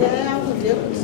nyaya yangu ndeyekuti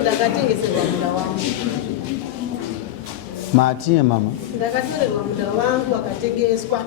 ndakatengeserwa munda wangu. Matiye mama. Ndakatorerwa munda wangu akatengeswa.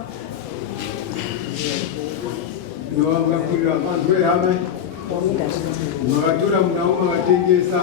Makatora munda wangu makatengesa.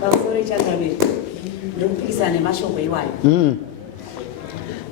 Pamusoro chakaviri. Ndokupikisana nemashoko iwayo.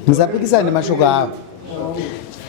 Musapikisana nemashoko avo.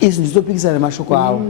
Isi ndizopikisana nemashoko avo.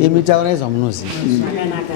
Imitaura izva munoziva. Zvakanaka.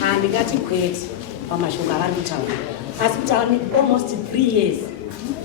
Handingati kwete pamashoko avari kutaura. Asi kutaura ni almost 3 years.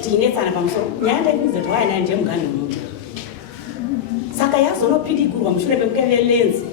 Tinetsana pamusoro. Nyaya ndaikuudza kuti wainayo ndemugani wemuntu. Saka yazonopidigurwa mushure mekukeve lenzi.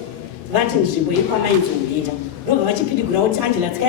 Vati nzvimbo yekwamainzoenda. Ndobva vachipidigura kuti Angela Tsika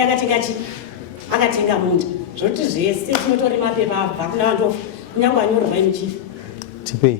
akatenga munda. Zvoti zvese tinotori mapepa abva kuna vantu kunyange anyorwa imuchifi. Tipei.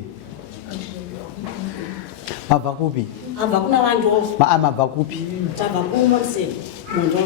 Mabva kupi? Abva kuna vantu. Mabva kupi? Tabva kuMorrison Mundo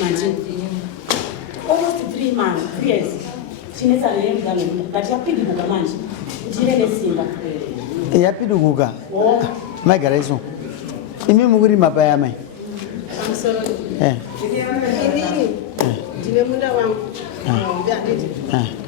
Manji. Almost 3 months, 3 years. Tinetsana nemugano ngati yapidigurwa manje. Ndire nesimba. Yapidigurwa. Maigara iso. Imi mukurima paya mai. Pamusoro. Inini ndine munda wangu.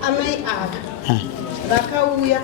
Amai ava vakauya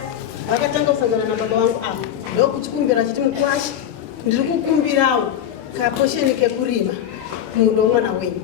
vakatanga kusangana nababa vangu ava ndokuchikumbira chiti mukwasha ndiri kukumbirawo kaposheni kekurima munda womwana wenyu.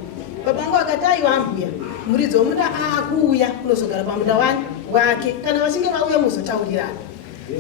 Baba vangu akati aiwa ambuya muridzi womunda akuuya kunozogara pamunda wake kana vachinge vauya muzotaurirana.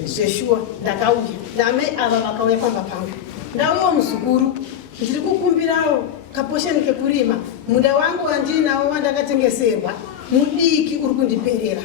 Zveshuwa ndakauya naamai ava vakauya pamba pangu. Ndauyawo muzukuru ndiri kukumbirawo kaposheni kekurima munda wangu wandinawo wandakatengeserwa mudiki uri kundiperera.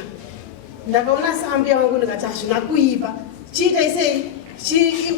Ndakaona sambuya vangu ndikati hazvina kuipa chiitai sei.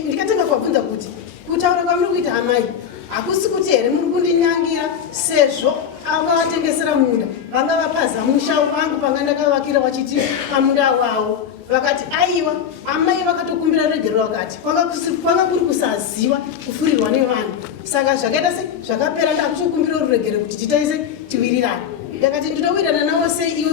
Ndikatanga kubvunza kuti kutaura kwamuri kuita amai hakusi kuti here muri kundinyangira sezvo akavatengesera munda vanga vapaza musha wangu panga ndakavakira vachiti pamunda wavo. Vakati aiwa amai vakatokumbira regero vakati kwanga kuri kusaziva kufurirwa nevanhu. Saka zvakaita se zvakapera ndakutokumbira ruregero kuti titaise tiwirirane. Ndakati ndinowirirana navo sei iwe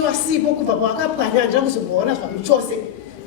wasipo kubva pawakapwanya handira kuzomboona zvangu chose.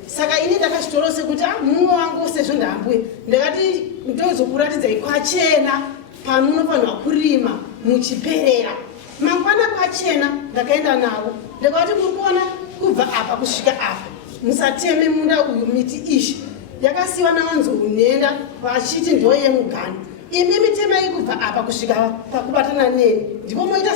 Saka ini ndakazvitora sekuti mumwe wangu sezvo ndambuye ndakati ndozokuratidzai kwachena pamunofanirwa kurima muchiperera. Mangwana kwachena ndakaenda navo ndakati muri kuona kubva apa kusvika apa musateme munda uyu miti ishi yakasiwa navanzounenda vachiti ndo yemugano. Imi mitemai kubva apa kusvika pakubatana neni ndipo moita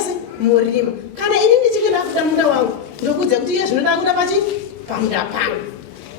se murima. Kana ini ndichinge ndafuta munda wangu ndokudza kuti iye zvinoda kuda pachi pamunda pangu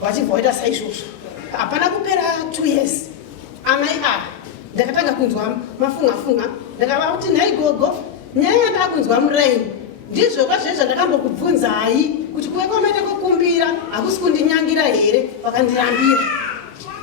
vachibva waita saizvozvo. Hapana kupera 2 years amai ndakatanga kunzwa mafunga ndakava kuti nhai gogo nyaya yandaka kunzwa muraini ndizvo kwazvo zvandakambokubvunzai kuti kuve kwamaita kukumbira hakusi kundinyangira here vakandirambira.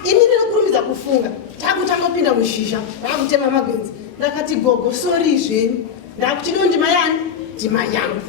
Ini ndinokurumidza kufunga takutangopinda muzhizha vakutema magwenzi. Ndakati gogo sori zvenyu ndakuchido ndima yani ndima yangu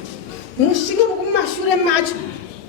mushinge mukumashure macho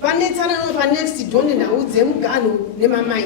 vanetsana panext door ndendau dzemugano nemamai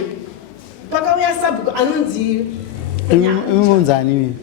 pakauya sabhuku anonzi munonzani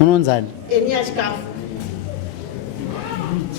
munonzani eni yachikafu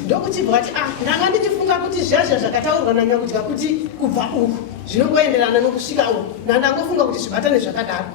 ndokuchibva kuti ndanga ndichifunga kuti zvezvo zvakataurwa nanyakudya kuti kubva uku zvinongoenderana nokusvika uku nandangofunga kuti zvibatane zvakadaro.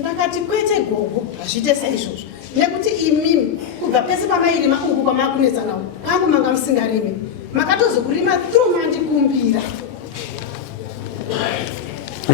Ndakati kwete gogo hazviite saizvozvo nekuti imimi kubva pese pamairima uku kwamakunetsana uku pangu manga musingarimi makatozokurima through mandikumbira.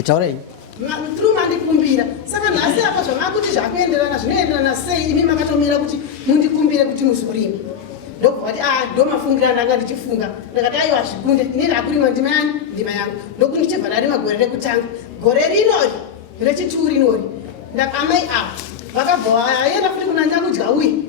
Taurai through mandikumbira. Saka nhasi apa zvamakuti zvakuenderana zvinoenderana sei imi makatomira kuti mundikumbire kuti muzorima. Ndokubva kuti ndo mafungira ndanga ndichifunga. Ndakati aiwa zvikunde ini ndakurima ndima yani ndima yangu ndokuti ndichibva ndarima gore rekutanga gore rinori rechituru rinori ndakamai vakabva vaenda futi kuna nyakudya uyu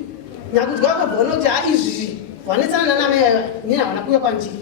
nyakudya vakabva ona kuti izvi vanetsana nanamai nini havana kuuya kwandiri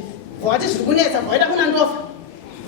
vati zviri kunetsa vaita kuna ndofa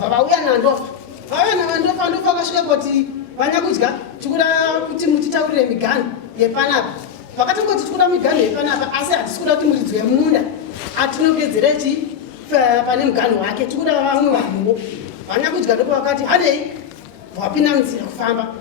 vavauya nandofa vauya navandofa ndofa vakasvika kuti vanyakudya tikuda kuti mutitaurire migano yepanapa vakatongoti tikuda migano yepanapa asi hatisi kuda kuti muridzi wemunda atinopedzere chi pane mugano wake tikuda vamwe vanhuwo vanyakudya ndopa vakati hanei wapinda munzira kufamba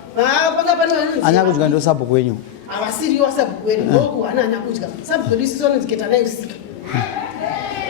panga pane anyakudya ndo sabhuku wenyu havasiriwo sabhuku wedu ndoku hana anyakudya sabhuku wedu isiso nonziketa nayo usika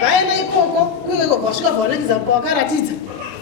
vaenda ikoko kuikoko vasvika vaonekidza pawakaratidza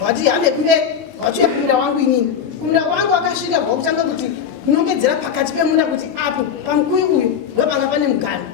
vati hambe kumberi vachiuya kumunda wangu inini munda wangu wakasvika vakutanga kuti unongedzera pakati pemunda kuti apo pamukuyu uyu ndopanga pane mugano.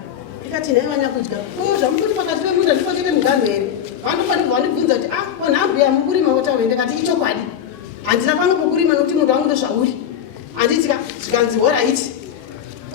Ndikati nhai vanyakudya zvamukuti pakati pemunda ndipo chete mugano here vanofanirwa vandibvunza kuti wanhambuya mukurima Waterway. Ndikati ichokwadi handina pano pokurima nokuti munda wangu ndozvauri handiti zvikanzi oraiti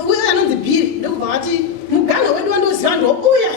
uye anonzi Bhiri ndokubva vati mugano wedu wandoziva ndouya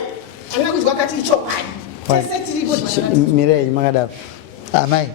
andina kudya kati ichokwadi tese tiripo. Mirei makadaro amai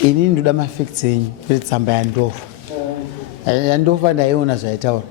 inini ndoda mafacts enyu kuti tsamba yandofa yandofa ndaiona zvaitaura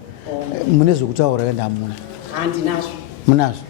mune zvekutaura kandi hamuna? Handinazvo. Munazvo?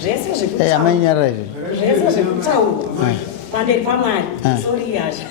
Zvese zvekutaura. Amai nyarara izvi. Zvese zvekutaura. Pamberi paMwari. Sorry hasha.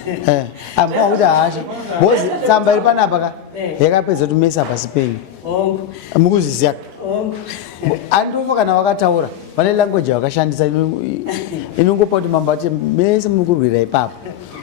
Amwa kuti hasha. Bozi tsamba iri panapa ka yakapedza kutumesa pasi penyu. Mukuzviziya. Andofa kana wakataura vane language yakashandisa inongopa kuti mambati mese mukurwira ipapo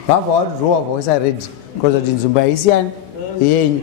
vabva wadhirowa vausa ready kuratidza kuti nzvimbo haisiyani yenyu.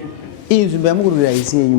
Iyi nzvimbo yamukurwira haisi yenyu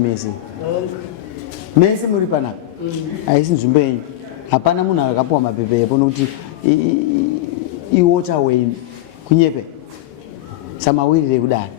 mese muri panapa haisi nzvimbo yenyu. Hapana munhu akapuwa mapepe epo nokuti iWaterway kunyepe samawirire kudaro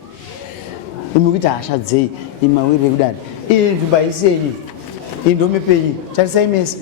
imi kuita hasha dzei imawirire kudaro. Iyi nzvimbo haisi yenyu indome penyu tarisai mese.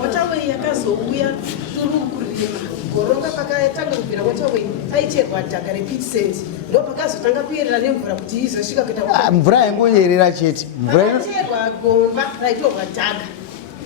Waterway yakazouya turi kurima goronga pakatanga kubvira Waterway aicherwa dhaka repit cent ndopakazotanga kuyerera nemvura kuti izosvika kuita mvura yaingonyerera chete pakacherwa gomba raitorwa dhaka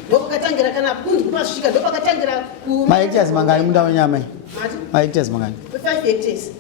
ndopakatangira kana kunzi kupasvika ndopakatangira mahectares mangani munda wenyamai? Mahectares mangani? 5 hectares.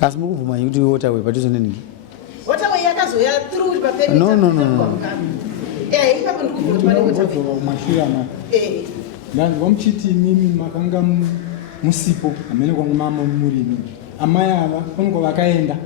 Kasi mukubvuma kuti Waterway padhuze neningi? Waterway yakazoya through paperi. No. Ipapo ndikubvuma kuti pane Waterway. Mashirama. Ndanzwa muchiti imimi makanga musipo amene kwangu mama murimi. Amai ava panongo vakaenda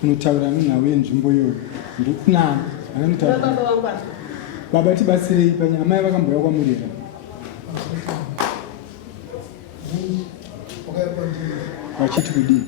kunotaura nenhau yenzvimbo iyoyo. Ndokunani akandotaura. Baba tibatsirei panyaya amai vakambouya kwamurira. Vachiti kudii?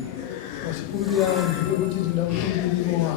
Vachikuria ndikuti ndindakutirimo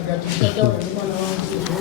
akati ndikataura nemwana wangu sezvo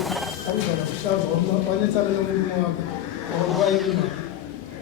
aigara kushazwa wanetsana nemurimo wake wairima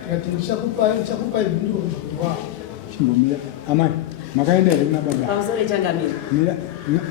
akati ndichakupai bhinduro wa chimbomira. Amai makaenda here kuna baba? Pamusoro changamira. Mira.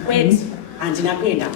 Kwete handina kuenda.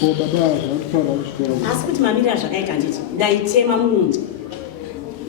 Ko baba vakataura kusvikira. Asi kuti mamirira zvakaita handiti ndaitema mumunda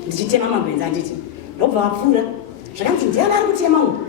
ndichitema magwenzi handiti ndobva vapfuura zvakanzi ndiani ari kutema umu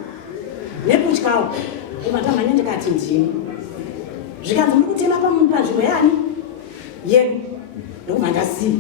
nekutyawo imatamhanya ndikati ndini zvikanzi muri kutema panzvimbo yani yedu ndokubva ndasiya.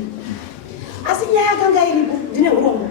Asi nyaya yakanga iripo ndine urombo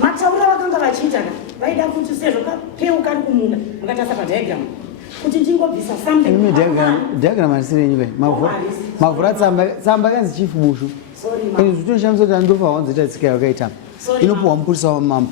mataura vakanga vachiita ka vaida kuti sezvo kapeuka ari kumunda vakatasa padhiagramu kuti ndingobvisa diagram harisiri yenyu kai mavhura tsamba kanzi chief bushu izvi zvitonishamisa kuti andofa wanzoita tsika yakaitama inopuhwa mupurisa wamambo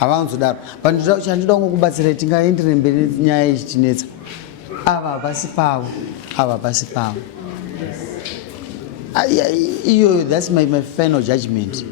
havanzodaro but chandoda kungo kubatsirai tingaendere mberi nenyaya ichitinetsa ava hapasi pavo iyoyo that's my final judgment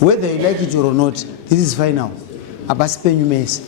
whether you like it or not this is final hapasi penyu mese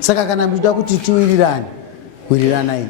saka kana mchida kuti tiwirirane wiriranai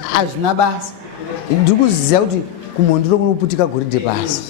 hazvina basa. Ndiri kuziva kuti kumhonduro kunoputika goridhe basi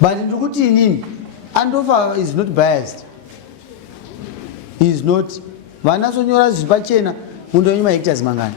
but ndiri kuti inini Andofa is not biased. He is not. Vanasonyora zviri pachena munda wenyu mahectares mangani?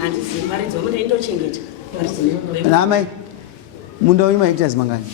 Handizivi maridzi wemunda indochengeta. Namai munda wenyu mahectares mangani?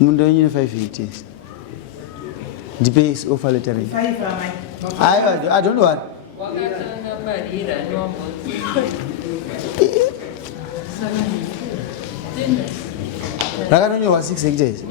Munda wenyu 5 hectares. Ndipe offer letter. 5 amai. I don't know what. Rakanonyorwa 6 hectares.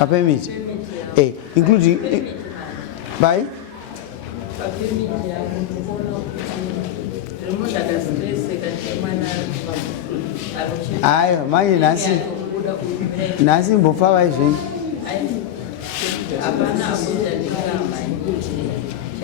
A permit. Including by manje nasi mbofava izvi.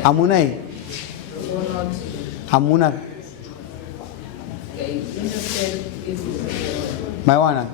Hamuna hii? Hamuna. Maiwana?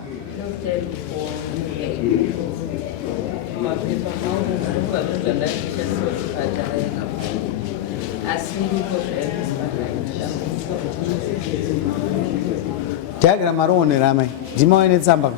diagram arionera mai ndimaone tsamba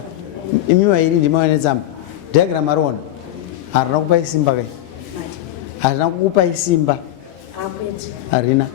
imi vairi ndimaone tsamba diagram ariona harina kupai simba kai harina kukupai simba harina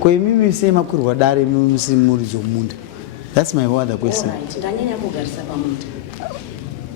ko imimi sei makurwa dare misi muri zomunda. That's my other question. Ndanyanya kugarisa pamunda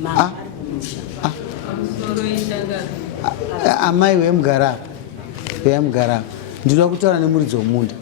mama amai wemugara ndinoda kutaura nemuridzi womunda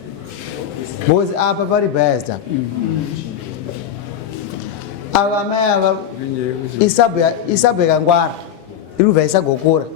because apa pari biased apa ava amai ava isabwe kangwara iri kubva isagokora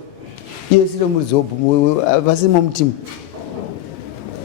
iye sire muridzi vasimo mutimu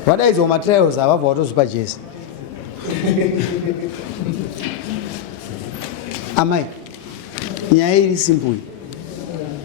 vadaidzwa matrials avabva vatozipa jesi amai nyaya iri simple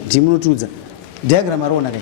ndimunotudza diagram ariona kai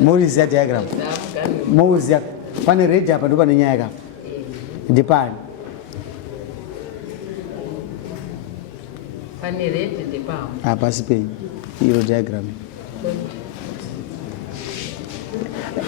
moriziya diagram moriziya pane red apa ndo pane nyaya yakapa ndipani pane red ndipao hapasi penyu iro diagram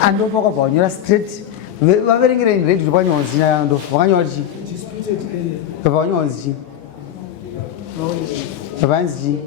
andopa kwabva wanyora straight vaverengereni red ndo panyora zina yando vakanyora chi papa wanyora chi papa hanzi chi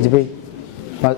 ndipei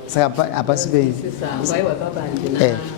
saka hapasi penyu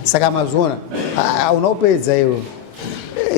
saka mazviona hauna kupedza iwe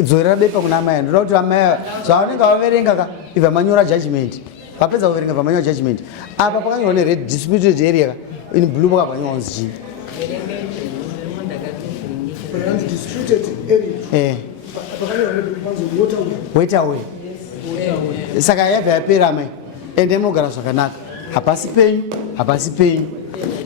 dzorera bepa kuna amai ndoda kuti amai zvavanenge vaverenga ka ibva manyora judgment vapedza kuverenga bva manyora judgment apa pakanyora nered disputed area ka in blue pakabva nyora kunzi chii waterway saka yabva yapera amai ende munogara zvakanaka hapasi penyu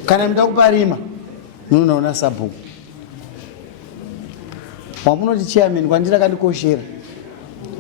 kana muda kuparima munoona sabhuku wamunoti chairman kwandira kandikoshera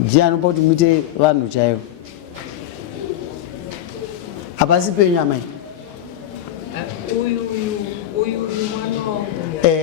ndiye anopa kuti muite vanhu chaivo hapasi penyu amai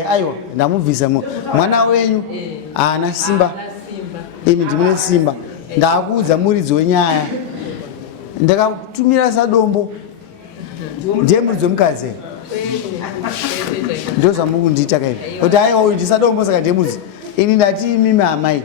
aiwa ndamubvisa mwana wenyu haana simba imi ndimune simba ndakuudza muridzi wenyaya ndakatumira sadombo ndiye muridzi wemukadzi ndo zvamukundiita kairi kuti aiwa uyu ndisadombo saka ndiye muridzi ini ndati imimi amai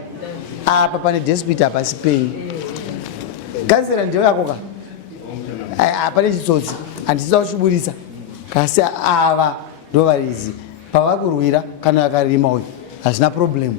apa pane dispute hapasi penyu kansera ndiyo yako ka apane chitsotsi handisisa kuchiburisa kasi ava ndo varizi pavakurwira kana vakarima uyu hazvina problemu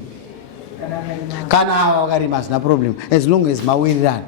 kana ava vakarima hazvina problemu as long as mawirirana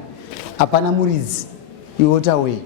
hapana muridzi iwotaway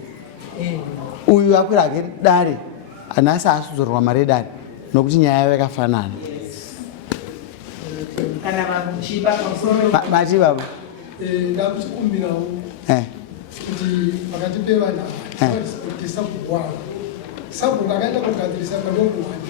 uyu akwira hake dare anasi asuzorwa mari edare nokuti nyaya yavo yakafanana mati baba ndakuchikumbirawo kuti pakati pevana kuti sabhuku wavo sabhuku akaenda kugadzirisa kwadokuwani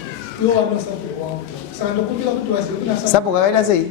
iwo vano sabhuku wavo saka ndokumbira kuti vazive kuna sabhuku akaita sei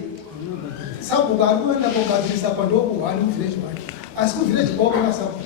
sabhuku ari kuenda kugadzirisa kwadokuwani muvhileji wake asi kuvhileji kwavo kuna sabhuku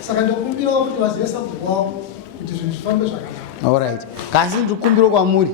saka ndokumbirawo kuti vazive sabhuku wavo kuti zvinhu zvifambe zvakanaka. Alright. Kasi ndikumbiro kwamuri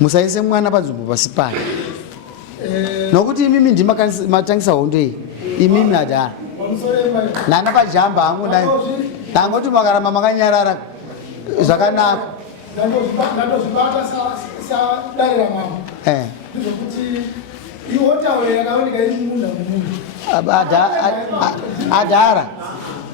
musaise mwana panzvimbo pasi pake nokuti imimi ndimatangisa hondo iyi imimi adhara nana pajamba hangu ndangoti makaramba makanyarara zvakanaka ndandozvibata sadarira mama ndizokuti ihotawe yakaoneka iri mumunda mumunda adhara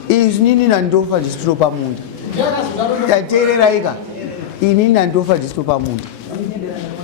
izvi nini nandofa ndisitiro pamunda tateereraika ini nandofa ndisitiro pamunda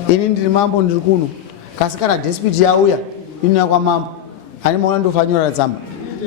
ini ndiri mambo ndiri kuno kasi kana dispute yauya inoya kwamambo ani maona ndofa anyora tsamba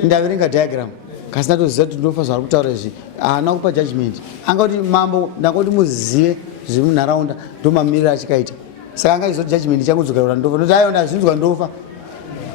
ndaverenga diagram kasi ndatoziva kuti ndofa zvari kutaura izvi haana kupa judgment angati mambo ndangoti muzive zviri munharaunda ndomamiriro achikaita saka angazoti judgment changodzokerera ndofa noti aiwa ndazvinzwa ndofa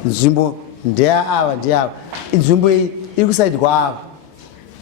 nzvimbo ndeyaava ndeyaava nzvimbo iyi iri kusaidi kwaava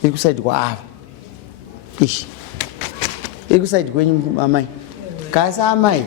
iri kusaidi kwaava ishi iri kusaidi kwenyu amai kasi amai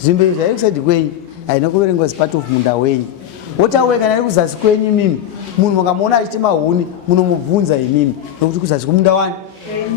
nzvimbo iyi zvairi kusaidi kwenyu haina kuverengwa as part of munda wenyu wotawe kana iri kuzasi kwenyu mimi munhu makamuona achitema huni munomubvunza imimi nokuti kuzasi kwemunda wani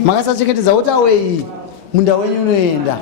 makasachengetedza wotawe iyi munda wenyu unoenda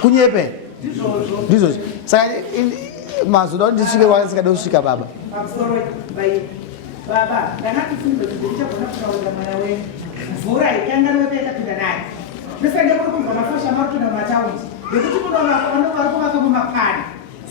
kunyepe ndizvozvo saka mazoda kuti ndisvike kwasingada kusvika baba baba ndakatifunza kuti ndichagona kutaura mwana wenyu mvura ikanga rote yakapinda naye Mesenge muri kumva mafasha marutuna mataundi. Yekuti vanokuvaka mumapani.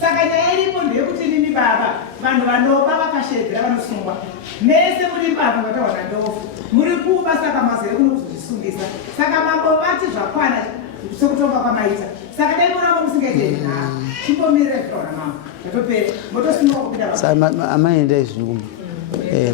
Saka nyaya iripo ndeyekuti nini baba vanhu vanoba vakashedzera vanosungwa. Mese muri mbavha vatawana ndofu. Muri kuba saka mazere kuno kuzozvisungisa. Saka mambo vati zvakwana sokutonga kwamaita. Saka dai muramba musingaitei nha. Chimbomirira kutaura mama. Yatopere. Motosimuka kupinda baba. Saka amaenda izvinguma.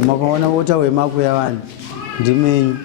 Makaona vota wemakuya vanhu ndimenyu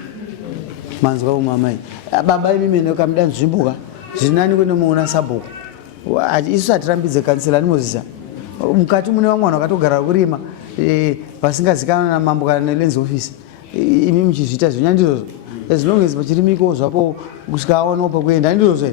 manzwa umamai baba imimene ukamda nzvimboka zvinani kwene muona sabhuku isu hatirambidze kansela animozisa mukati mune vamwana vakatogara kurima vasingazikanwa namambo kana nelenzi office imi muchizviita zvinya ndizvozvo as long as pachirimiko zvapo kusvika aonawo pakuenda ndizvozvo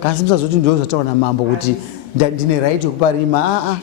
kasi musazoti ndo zvataura namambo kuti ndine right yekupa rima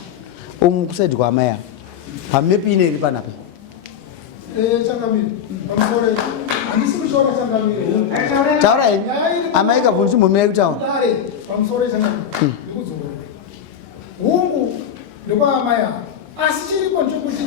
umu kusaidi kwaamai avo pamepi ine iri panapa Changamire pamusoro handisi kushora Changamire taura henyu amai kabvunzi chimbomirai kutaura dare pamusoro Changamire ndikudzora hungu ndekwaamai avo asi chiripo nchokuti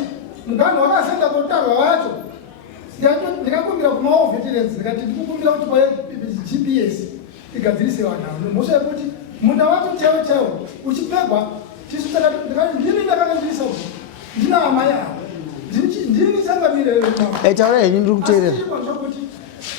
muganhu wakazoenda kotarwa vacho ndikakumbira kumaovhetirensi ndikati ndikukumbira kuti GPS igadzirise vanhu avo mhosva yekuti munda wacho chaiwo chaiwo uchipegwa tisu ndikati ndini ndakakandirisa ndina amai avo ndini Changamire taura henyu ndiri kuteerera kuti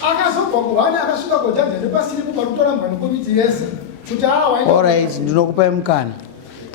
akazobva kuhani akasvika kojaja nepasiripo pakutorambwa nekomiti yese kuti alright ndinokupai mukana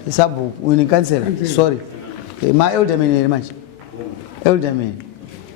sabhuku uini kansela sorry maelderman here manje elderman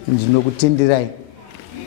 ndinokutenderai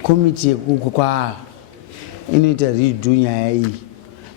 komiti yekuko kwaava inoita ridu nyaya iyi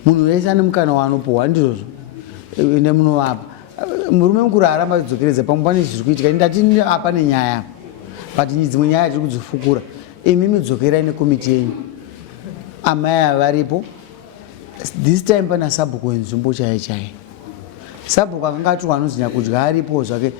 munhu wese ane mukana waanopuhwa ndizvozvo ende munovapa murume mukuru aramba kudzokeredza pamwe pane zviri kuitika ndati apa nenyaya but dzimwe nyaya tiri kudzifukura imimi dzokerai nekomiti yenyu amai avaripo this time pana sabhuku wenzvimbo chaiye chaiye sabhuku akanga atorwa anozinya kudya aripo zvake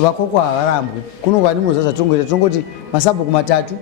vakoko havarambwe kunongwa ndimoza zvatongoita tongoti masabhuku matatu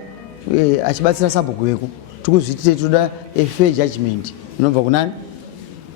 achibatsira sabhuku veko tikuzvitite toda fair judgment inobva kunani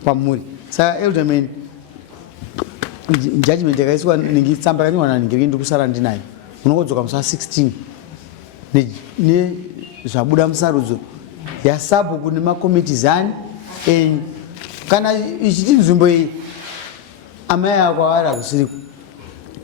kwamuri saka elderman judgment yakaiswa tsamba yakanyorwa nanhingiriki ndiri kusara ndinayo munongodzoka musi wa16 nezvabuda musarudzo yasabhuku nemakomitizi ani enyu kana ichiti nzvimbo iyi amai ako avari hakusiriko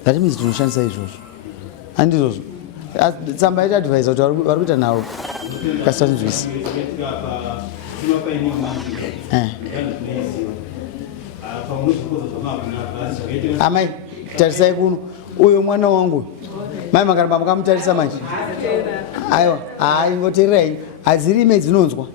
that means tinoshandisa izvozvo handizvozvo tsamba yaita advisa kuti vari kuita navo kasanzwisi amai tarisai kuno uyo mwana wangu mai makaramba mukamutarisa manje aiwa ingoteerera henyu hadzirime dzinonzwa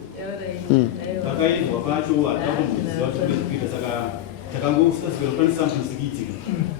vakaendwa pacho hatakumboziva kuti kuita saka takangosasivira pane sample zikiitika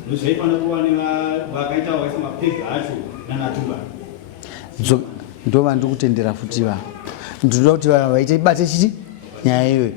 nozvaifana kuva nevakaita vakaisa mapega acho nanatumba ndova ndiri kutendera futi vanhu ndinoda kuti vanhu vaite bate chiti nyaya iyoyo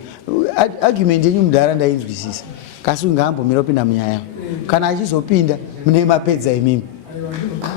argument yenyu mudhara ndainzwisisa kasi ngaambomira kupinda munyaya kana achizopinda mune mapedza imimi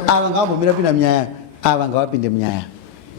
ava ngaambomira kupinda munyaya ava ngavapinde munyaya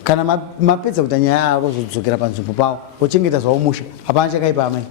kana mapedza kuti nyaya avo zodzokera panzvimbo pavo vochengeta zvavo musha hapana chakaipa amai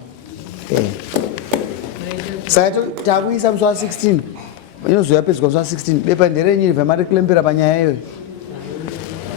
saka takuisa musi wa16 inozoyapedzwa musi wa16 bepa nderenyini vamari kulembera panyaya iyoyo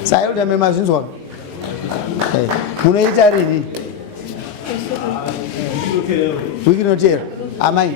saka yodame mazvinzwa munoita rini wiki inoteera amai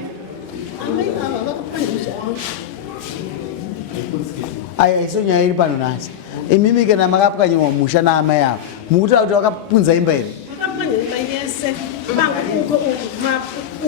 aya iso nyaya iri pano nhasi imimi kana makapwanyiwa musha naamai avo mukutaura kuti vakapunza imba here vakapwanya imba yese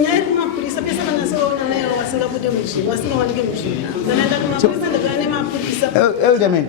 nyaya kumapurisa pese vanasoona nayo vasingabude muzvinhu vasingawanike muzvinhu kanaenda kumapurisa ndakava nemapurisa elderman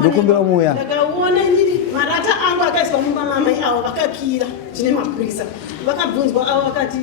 ndokumbira muya ndakaona inini marata angu akaiswa mumba mamai avo vakakira chine mapurisa vakabvunzwa avo vakati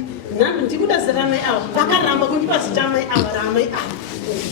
ndikuda zita ramai avo vakaramba kundipa zita ramai avo ramai avo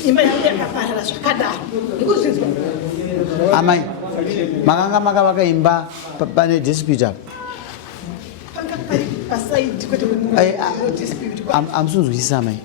imba yangu yakaparara zvakadaro ndikuzvinzwa amai makanga makavaka imba pane dispute apo amusunzwisisa amai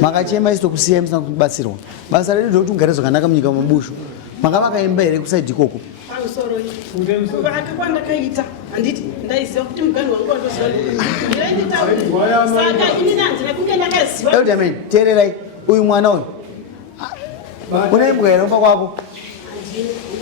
makachema isito kusiya musina kubatsirwa basa redu ndokuti ugare zvakanaka munyika mabushu makavaka imba here kusaidi ikoko pamusoro akakwandakaita handiti ndaiziva kuti muganhu wangu wandoziva saka ini nanzira kunge ndakaziva elderman teererai uyu mwana uyu une imbwa here umba kwako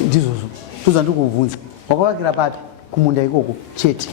ndizvozvo todza ndikuvhunza wakavakira papi kumunda ikoko chete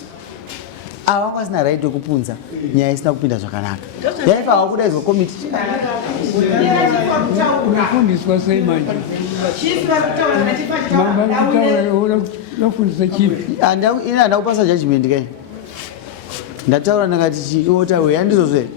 ava vasina right yekupunza nyaya isina kupinda zvakanaka yaifawa kudaidzwa komiti Fundiswa sei manje? Nofundisa chipi? ina handa kupasa judgment kai ndataura ndakati chiota yandizozve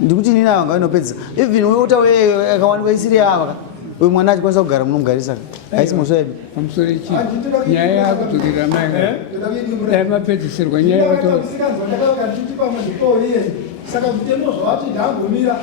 ndikuti nini ava ngainopedzisa even weota akawanikwa isiri yavaka uyu mwana achikwanisa kugara munomugarisa haisi moso yedu Pamusoro chipi? Nyaya yakudzokera mai dai mapedzisirwa nyaya yakuto saka zvitemo zvavati ndangomira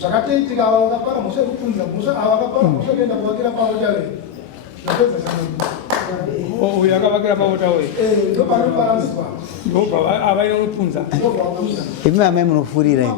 zvakatoitika ava vakapara mhosva yekupunza mhosva ava vakapara mhosva kuenda kuvakira paotawe zvapedza sana uyu akavakira paotawe ndopanoparadzwa ndobva avaina kupunza imi amai munofurira imi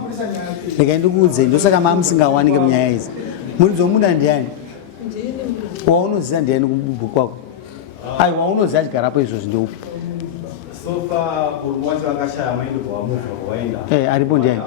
rekai ndikuudzei ndosaka maa musingawanike munyaya idzi muri dzomuda ndiani waunoziva ndiani kububhu kwako ai waunoziva achigarapo izvozvi ndeupi sofa kurumwacho akashaya maende kwawamuva kwawaenda aripo ndiani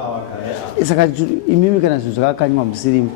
saka imimi kana zvinhu zvakakanywa musirimo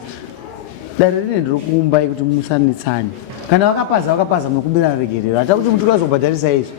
dare rine ndinokuumbai kuti musanetsane kana vakapaza munokumbira regerero hata kuti mutori wazobhadharisa izvo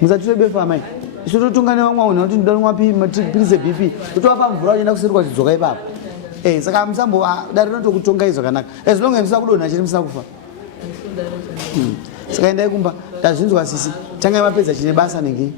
musatire befa amai isu totonga nevamwe auna kuti ndoda mapilise bp totovapa mvura uchienda kuseri kwachidzoka ipapo saka musambo dare rinotokutongai zvakanaka as long as musina kudonha chiri musina kufa saka endai kumba tazvinzwa sisi tangai mapedza chine basa nengei